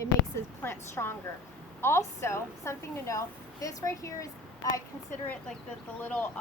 it makes the plant stronger. Also, something to know, this right here is, I consider it like the little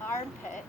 armpit.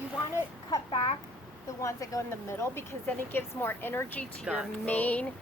You want to cut back the ones that go in the middle because then it gives more energy to your main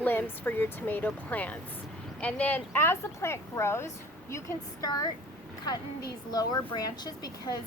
limbs for your tomato plants. And then as the plant grows, you can start cutting these lower branches because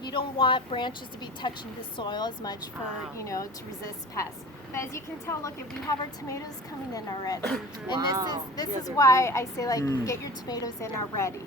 you don't want branches to be touching the soil as much for, to resist pests. But as you can tell, look, if we have our tomatoes coming in already. And this is why I say, like, get your tomatoes in already.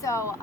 So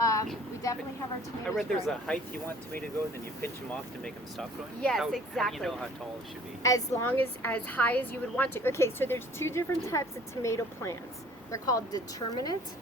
we definitely have our tomatoes. I read there's growing. a height you want tomato to go, and then you pinch them off to make them stop growing. Yes, How exactly. do you know how tall it should be? As long as high as you would want to. Okay, so there's two different types of tomato plants. They're called determinate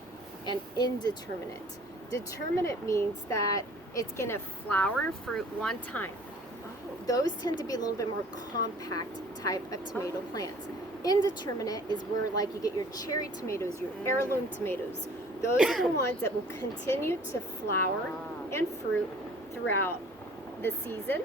and indeterminate. Determinate means that it's going to flower and fruit one time. Those tend to be a little bit more compact type of tomato plants. Indeterminate is where, like, you get your cherry tomatoes, your heirloom tomatoes. Those are the ones that will continue to flower and fruit throughout the season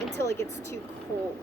until it gets too cold.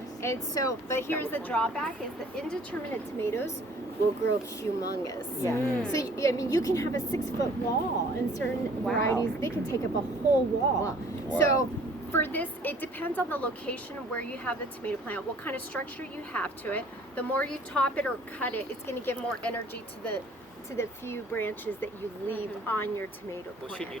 And so, but here's the drawback is the indeterminate tomatoes will grow humongous. So, I mean, you can have a 6-foot wall in certain varieties. They can take up a whole wall. So for this, it depends on the location where you have the tomato plant, what kind of structure you have to it. The more you top it or cut it, it's going to give more energy to the few branches that you leave on your tomato plant. Well, shouldn't you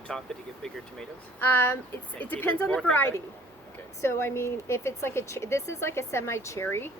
top it to get bigger tomatoes? It depends on the variety. So I mean, if it's like this is like a semi-cherry,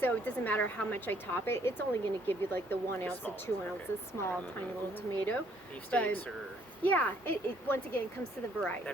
so it doesn't matter how much I top it. It's only going to give you like the 1 ounce to 2 ounces, small, tiny little tomato. Beefsteaks or Yeah, it once again comes to the variety.